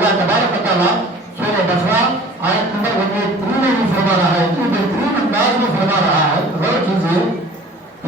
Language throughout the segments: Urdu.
اللہ تبارک و تعالیٰ سورہ بقرہ آیت نمبر 103 میں فرما رہا ہے، اتنی بہترین انداز میں فرما رہا ہے، غور کیجیے،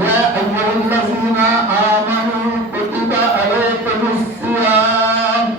یا ایھا الذین آمنوا کتب علیکم الصیام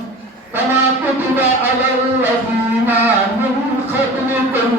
کما کتب علی الذین من قبلکم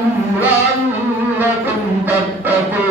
لعلکم تتقون۔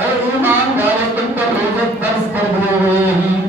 اے ایمان والو، تم پر روزے فرض کر دیے گئے ہیں۔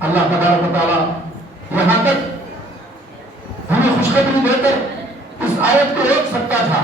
اللہ تبارک و تعالیٰ یہاں تک ہمیں خوشخبری دے کر اس آیت کو روک سکتا تھا،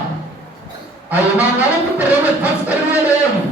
اے ایمان والو، تم پر روزے فرض کر دیے گئے ہیں۔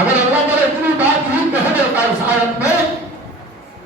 اگر اللہ تعالیٰ اتنی بات ہی کہہ دیتا اس آیت میں،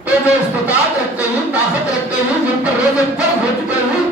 تو جو استطاعت رکھتے ہیں، طاقت رکھتے ہیں، جن پر روزے فرض ہو چکے ہیں،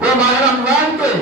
وہ ماہ رمضان کے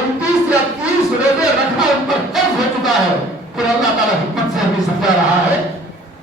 29 یا 30 روزے رکھنا ان پر فرض ہو چکا ہے، پھر اللہ تعالیٰ حکمت سے ہمیں سمجھا رہا ہے،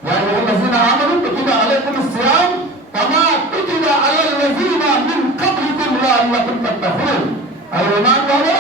یا ایھا الذین آمنوا کتب علیکم الصیام کما کتب علی الذین من قبلکم لعلکم تتقون۔ اے ایمان والو،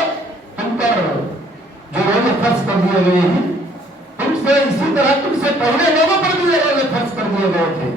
تم پر جو روزے فرض کر دیے گئے ہیں، تم سے اسی طرح تم سے پہلے لوگوں پر بھی روزے فرض کر دیے گئے تھے۔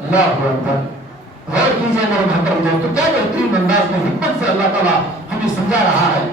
اللہ اکبر، غور کیجیے میرے محترم دوستو، کیا بہترین انداز میں حکمت سے اللہ تعالیٰ ہمیں سمجھا رہا ہے۔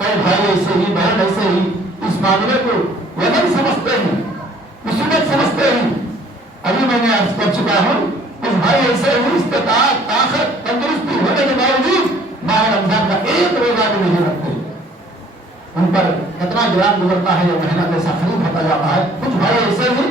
اے بھائی ایسے ہی، بہن ایسے ہی اس معاملے کو وزن سمجھتے ہیں، مصیبت سمجھتے ہیں۔ ابھی میں نے عرض کر چکا ہوں، کچھ بھائی ایسے ہی استطاعت، طاقت، تندرستی ہونے کے باوجود ماہ رمضان کا ایک روزہ بھی نہیں رکھتے۔ ان پر کتنا گرام گزرتا ہے، یہ مہینہ کیسا خرید ہوتا جاتا ہے۔ کچھ بھائی ایسے ہی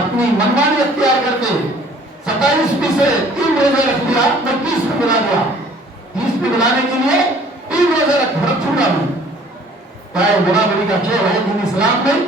اپنی منمانی اختیار کر کے 27 میں سے 3 روزے رکھ لیا، 29 کو ملا دیا، 30 کو ملانے کے لیے 3 روزے رکھوں گا میں۔ کیا یہ برابری کا کھیل ہے دین اسلام میں؟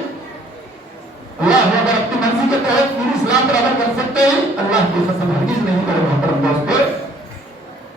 اللہ اگر اپنی مرضی کے تحت دین اسلام پر عمل کر سکتے ہیں، اللہ کی قسم ہرگز نہیں کرے محترم دوستو۔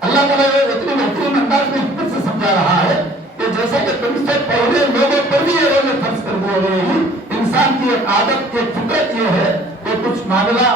اللہ تعالیٰ یہ اتنی بہترین انداز میں حکمت سے سمجھا رہا ہے کہ جیسا کہ تم سے پہلے لوگوں پر بھی یہ روزے فرض کر دیے گئے ہیں، انسان کی ایک عادت، ایک فطرت یہ ہے کہ کچھ معاملہ،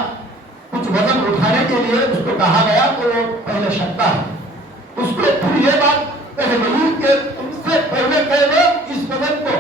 کچھ وزن اٹھانے کے لیے اس کو کہا گیا تو وہ پہلے شکتا ہے، اس کو پھر یہ بات کہہ گئی کہ تم سے پہلے کہہ لوگ اس وزن کو،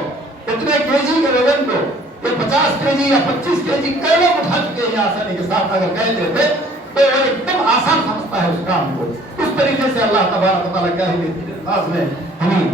اتنے کیجی کے وزن کو، یہ 50 کیجی یا 25 کیجی کئی لوگ اٹھا چکے ہیں آسانی کے ساتھ، اگر کہہ دیتے تو وہ ایک دم آسان سمجھتا ہے اس کام کو۔ اس طریقے سے اللہ تبارک و تعالیٰ کیا ہے انداز میں ہمیں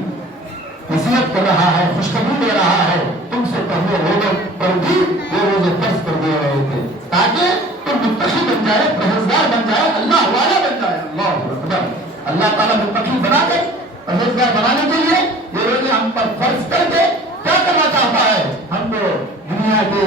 نصیحت کر رہا ہے، خوشخبری دے رہا ہے، تم سے پہلے لوگوں پر بھی وہ روزے فرض کر دیے گئے تھے تاکہ تم متقی بن جائے، پرہیزگار بن جائے، اللہ والا بن جائے۔ اللہ اکبر، اللہ تعالیٰ متقی بنا کے، پرہیزگار بنانے کے لیے یہ روزے ہم پر فرض کر کے کیا کرنا چاہتا ہے؟ ہم کو دنیا کے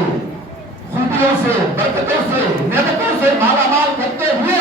خوبیوں سے، برکتوں سے، نعمتوں سے مالا مال کرتے ہوئے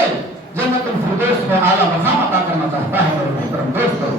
جنت الفردوس میں اعلیٰ مقام عطا کرنا چاہتا ہے۔ میرے محترم دوستو،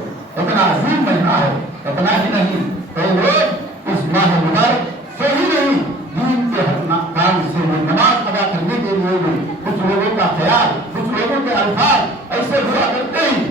اتنا عظیم مہینہ ہے، اتنا ہی نہیں، کئی لوگ اس ماہ مبارک سے ہی نہیں، دین کے ہر کام سے نماز ادا کرنے کے لیے بھی کچھ لوگوں کا خیال، کچھ لوگوں کے الفاظ ایسے ہوا کرتے ہیں،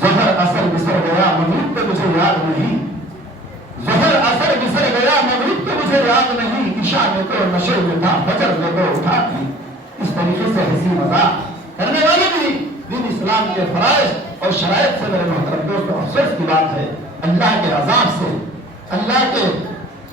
ظہر اثر بسر گیا مغرب پہ مجھے یاد نہیں، ظہر اثر بسر گیا مغرب پہ مجھے یاد نہیں، عشاء میں تو نشے میں تھا، فجر میں تو اٹھا تھی۔ اس طریقے سے ہنسی مذاق کرنے والے بھی دین اسلام کے فرائض اور شرائط سے میرے محترم دوستوں افسوس کی بات ہے، اللہ کے عذاب سے، اللہ کے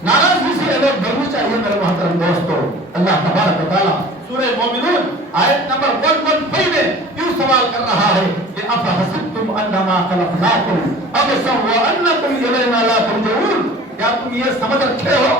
ناراضگی سے لوگ ڈرنا چاہیے۔ میرے محترم دوستو، اللہ تبارک و تعالیٰ سورہ مومنون آیت نمبر 115 میں یوں سوال کر رہا ہے کہ افحسبتم انما خلقناکم عبثا وانکم الینا لا ترجعون۔ کیا تم یہ سمجھ رکھے ہو،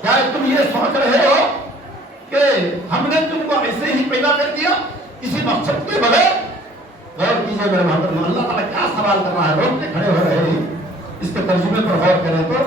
کیا تم یہ سوچ رہے ہو کہ ہم نے تم کو ایسے ہی پیدا کر دیا کسی مقصد کے بغیر؟ غور کیجیے میرے محترم، اللہ تعالیٰ کیا سوال کر رہا ہے، روکتے کھڑے ہو رہے ہیں۔ اس کے ترجمے پر غور کریں تو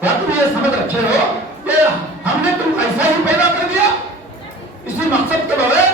کیا تم یہ سمجھ رکھے ہو کہ ہم نے تم ایسا ہی پیدا کر دیا اسی مقصد کے بغیر؟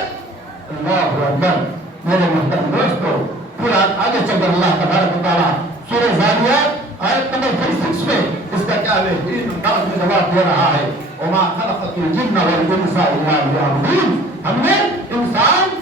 اللہ اکبر، میرے محترم دوستو، پھر آگے چل کر اللہ تبارک و تعالیٰ سورہ ذاریات آیت نمبر 36 میں اس کا کیا بہترین انداز میں جواب دے رہا ہے، وما خلقت الجن والانس الا ليعبدون۔ ہم نے انسان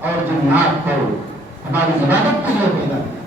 اور جنات کو ہماری عبادت کے لیے پیدا کیا۔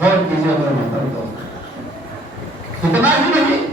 غور کیجیے میرے محترم دوستو، اتنا ہی نہیں،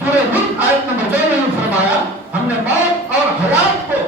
سورہ ملک آیت نمبر 2 میں فرمایا ہم نے موت اور حیات کو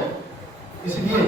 اس لیے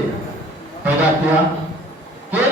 پیدا کیا کہ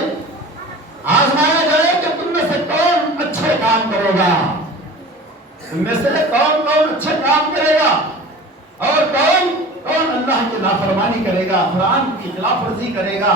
آزمایا جائے کہ تم میں سے کون اچھے کام کرے گا، تم میں سے کون کون اچھے کام کرے گا اور کون اللہ کی نافرمانی کرے گا، قرآن کی خلاف ورزی کرے گا،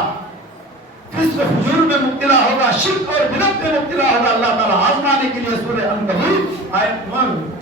فسق فجور میں مبتلا ہوگا، شرک اور بدعت میں مبتلا ہوگا، اللہ تعالیٰ آزمانے کے لیے سورہ عنکبوت آیت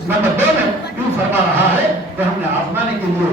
نمبر 2 میں کیوں فرما رہا ہے کہ ہم نے آزمانے کے لیے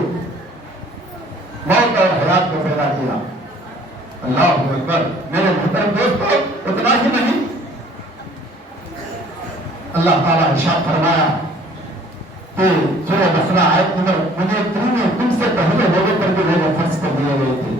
موت اور حیات کو پیدا کیا۔ اللہ اکبر۔ میرے محترم دوستو، اتنا ہی نہیں، اللہ تعالیٰ ارشاد فرمایا کہ سورہ بقرہ آیت نمبر 3 میں تم سے پہلے لوگوں پر بھی روزے فرض کر دیے گئے تھے۔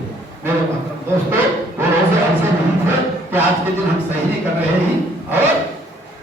میرے محترم دوستو، وہ روزے ایسے نہیں تھے کہ آج کے دن ہم سحری کر رہے ہیں اور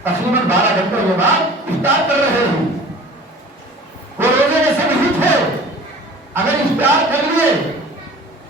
تقریباً 12 گھنٹوں کے بعد افطار کر رہے ہیں۔ وہ روزے ایسے نہیں تھے، اگر افطار کر لیے،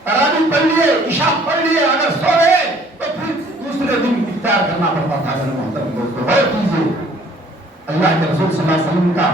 تراویح پڑھ لیے، عشاء پڑھ لیے، اگر سو گئے تو پھر دوسرے دن افطار کرنا پڑتا تھا۔ میرے محترم دوستو، غور کیجیے، اللہ کے رسول صلی اللہ علیہ وسلم کا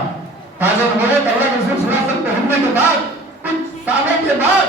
تازہ نبوت، اللہ کے رسول صلی اللہ علیہ وسلم کے ہونے کے بعد کچھ سالوں کے بعد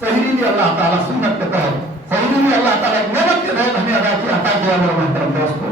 سحری بھی اللہ تعالیٰ سنت کے تحت، سحری بھی اللہ تعالیٰ نعمت کے تحت ہمیں عطا کیا۔ میرے محترم دوستو،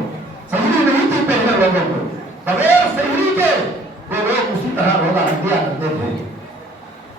سحری نہیں تھی پہلے لوگوں کو، بغیر سحری کے وہ لوگ اسی طرح روزہ رکھ دیا کرتے تھے۔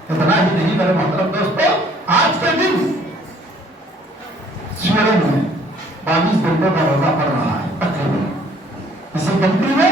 اتنا ہی نہیں میرے محترم دوستو، آج کے دن سویڈن میں 22 گھنٹوں کا روزہ پڑ رہا ہے تقریباً، کسی کنٹری میں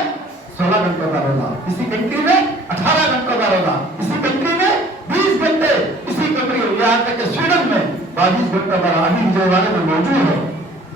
16 گھنٹوں کا روزہ، کسی کنٹری میں 18 گھنٹوں کا روزہ، کسی کنٹری میں 20 گھنٹے، کسی کنٹری یہاں تک کہ سویڈن میں 22 گھنٹوں کا ابھی جو والے میں موجود ہے،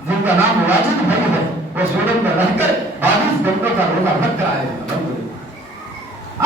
جن کا نام واجد بھائی ہے، وہ سویڈن میں رہ کر 22 گھنٹوں کا روزہ رکھ کر آئے ہیں۔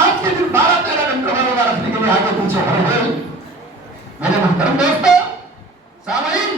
آج کے دن 12-13 گھنٹوں کا روزہ رکھنے کے لیے آگے پیچھے ہو گئے۔ میرے محترم دوستو، سامعین،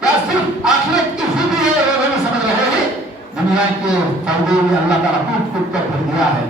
کیا صرف آخرت کی خوبی ہے روزے میں سمجھ رہے ہیں؟ دنیا کے فائدے میں اللہ تعالیٰ کٹ کٹ کر بھر دیا ہے۔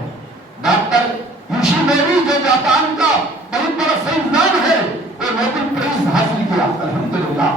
ڈاکٹر یوشی میری جو جاپان کا بہت بڑا سائنسدان ہے، وہ نوبل پرائز حاصل کیا، الحمدللہ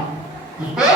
اس کو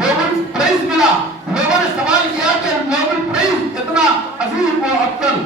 نوبل پرائز ملا۔ لوگوں نے سوال کیا کہ نوبل پرائز اتنا عظیم و افضل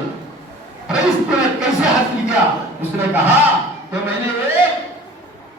پرائز تو نے کیسے حاصل کیا؟ اس نے کہا کہ میں نے ایک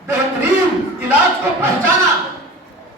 بہترین علاج کو پہچانا،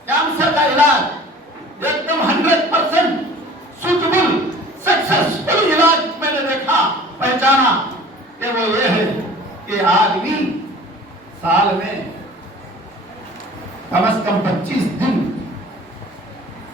کینسر کا علاج، ایک دم 100% سوٹیبل سکسیسفل علاج میں نے دیکھا، پہچانا کہ وہ یہ ہے کہ آدمی سال میں کم از کم 25 دن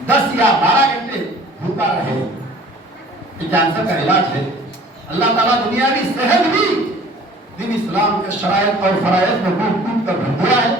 10 یا 12 گھنٹے بھوکا رہے۔ یہ کینسر کا علاج ہے۔ اللہ تعالیٰ دنیاوی صحت بھی دین اسلام کے شرائط اور فرائض میں کود کود کر بھر دیا ہے۔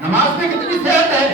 نماز میں کتنی صحت ہے،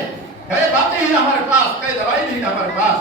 کئی باتیں ہیں ہمارے پاس، کئی دوائی نہیں ہے ہمارے پاس۔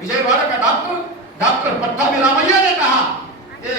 وجے واڑہ کا ڈاکٹر پٹھابھی رامیا نے کہا کہ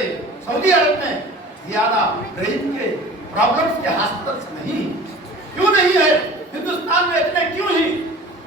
سعودی عرب میں زیادہ برین کے پرابلمز کے ہاسپٹلز نہیں، کیوں نہیں ہے؟ ہندوستان میں اتنے کیوں ہی؟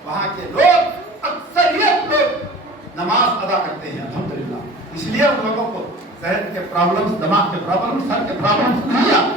وہاں کے لوگ، اکثریت لوگ نماز ادا کرتے ہیں الحمدللہ، اس لیے ان لوگوں کو صحت کے پرابلمز، دماغ کے پرابلمز، سر کے پرابلمز نہیں آتے۔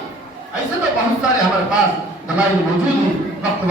ایسے تو بہت سارے ہمارے پاس دلائل موجود ہیں، وقت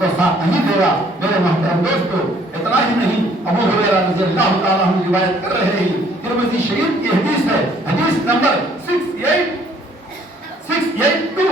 تو ساتھ نہیں دے گا۔ میرے محترم دوستو، اتنا ہی نہیں، ابو ہریرہ رضی اللہ تعالیٰ عنہ روایت کر رہے ہیں، ترمذی شریف کی حدیث ہے، حدیث نمبر 682۔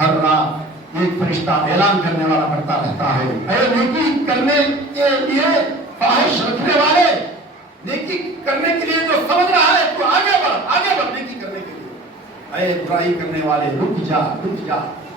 ہر رات ایک فرشتہ اعلان کرنے والا کرتا رہتا ہے، اے نیکی کرنے کے لیے خواہش رکھنے والے، نیکی کرنے کے لیے جو سمجھ رہا ہے تو آگے بڑھ نیکی کرنے کے لیے، اے برائی کرنے والے رک جا۔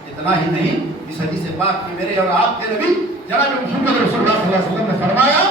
اتنا ہی نہیں، اس حدیث پاک میں میرے اور آپ کے نبی جناب محمد رسول اللہ صلی اللہ علیہ وسلم نے فرمایا،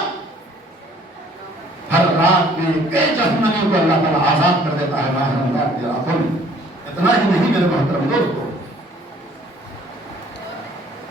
ہر رات میں کئی جہنمیوں کو اللہ تعالیٰ آزاد کر دیتا ہے ماہ رمضان کی راتوں میں۔ اتنا ہی نہیں میرے محترم دوستو،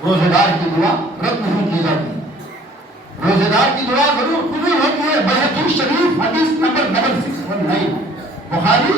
روزے دار کی دعا رد نہیں کی جاتی، روزے دار کی دعا ضرور قبول ہوتی ہے۔ بہقی شریف حدیث نمبر 6619، بخاری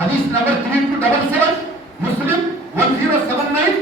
حدیث نمبر 3277، مسلم 1079۔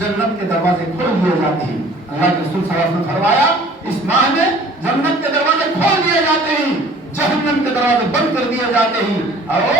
جنت کے دروازے کھول دیے جاتے ہیں، اللہ کے رسول صلی اللہ علیہ وسلم نے فرمایا اس ماہ میں جنت کے دروازے کھول دیے جاتے ہیں، جہنم کے دروازے بند کر دیے جاتے ہیں، اور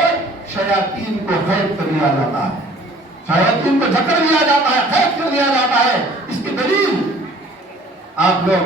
شیاطین کو قید کر لیا جاتا ہے، شیاطین کو جکڑ لیا جاتا ہے، قید کر لیا جاتا ہے۔ اس کی دلیل آپ لوگ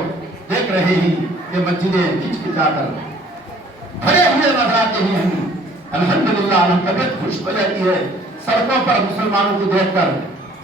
دیکھ رہے ہیں کہ مسجدیں کھچ کھچا کر بھرے ہوئے نظر آتے ہیں، الحمدللہ ہم طبیعت خوش ہو جاتی ہے سڑکوں پر مسلمانوں کو دیکھ کر،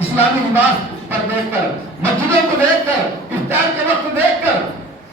اسلامی لباس پر دیکھ کر، مسجدوں کو دیکھ کر، افطار کے وقت دیکھ کر،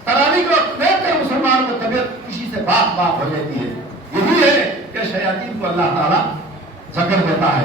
تراویح کے وقت دیکھ کر مسلمان کو طبیعت خوشی سے بات ہو جاتی ہے۔ یہی ہے کہ شیاطین کو اللہ تعالیٰ جکڑ دیتا ہے،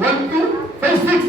1256,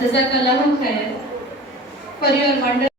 Jazakallahu khair for your wonderful